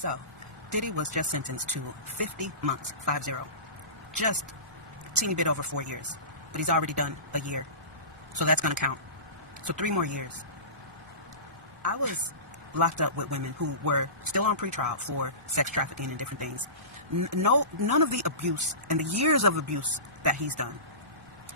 So, Diddy was just sentenced to 50 months, 50. Just a teeny bit over 4 years. But he's already done a year. So that's going to count. So 3 more years. I was locked up with women who were still on pretrial for sex trafficking and different things. None of the abuse and the years of abuse that he's done.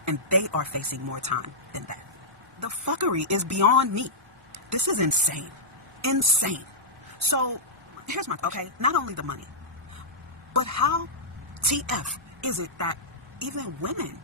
And they are facing more time than that. The fuckery is beyond me. This is insane. Insane. So, here's my, okay, not only the money, but how TF is it that even women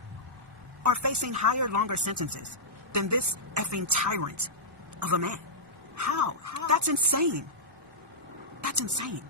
are facing higher, longer sentences than this effing tyrant of a man? How? That's insane. That's insane.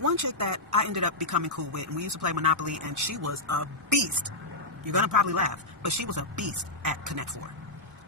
One chick that I ended up becoming cool with, and we used to play Monopoly, and she was a beast. You're gonna probably laugh, but she was a beast at Connect 4.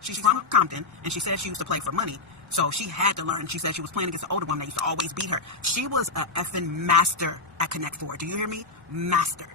She's from Compton, and she said she used to play for money, so she had to learn. She said she was playing against the older woman that used to always beat her. She was a effing master at Connect 4. Do you hear me? Master.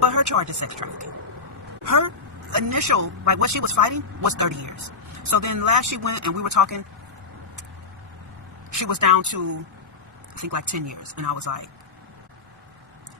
But her charge is sex trafficking. Her initial, like what she was fighting, was 30 years. So then last she went, and we were talking, she was down to, I think, like 10 years. And I was like,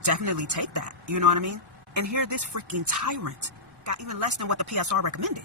definitely take that. You know what I mean? And here this freaking tyrant got even less than what the PSR recommended.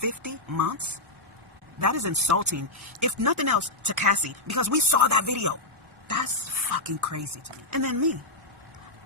50 months? That is insulting. If nothing else, to Cassie, because we saw that video. That's fucking crazy to me. And then me.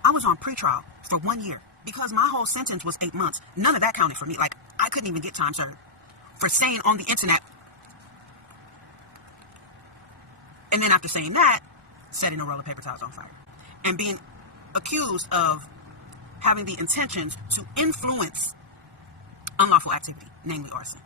I was on pretrial for 1 year because my whole sentence was 8 months. None of that counted for me. Like, I couldn't even get time served for saying on the internet. And then after saying that, setting a roll of paper towels on fire. And being accused of having the intentions to influence unlawful activity, namely arson,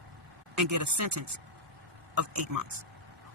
and get a sentence of 8 months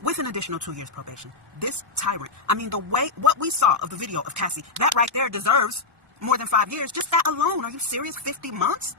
with an additional 2 years probation. This tyrant, I mean, the way, what we saw of the video of Cassie, that right there deserves more than 5 years. Just that alone. Are you serious? 50 months?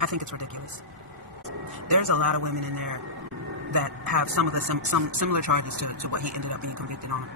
I think it's ridiculous. There's a lot of women in there that have some of the some similar charges to what he ended up being convicted on,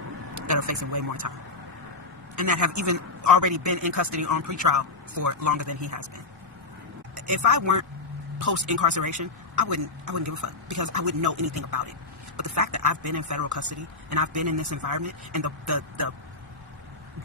that are facing way more time, and that have even already been in custody on pretrial for longer than he has been. If I weren't post-incarceration, I wouldn't give a fuck, because I wouldn't know anything about it. But the fact that I've been in federal custody and I've been in this environment, and the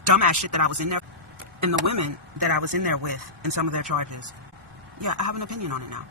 dumbass shit that I was in there, and the women that I was in there with, and some of their charges, yeah, I have an opinion on it now.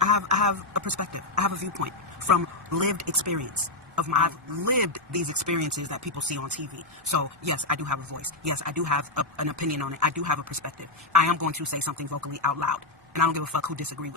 I have a perspective. I have a viewpoint from lived experience. I've lived these experiences that people see on TV. So, yes, I do have a voice. Yes, I do have an opinion on it. I do have a perspective. I am going to say something vocally out loud. And I don't give a fuck who disagree with me.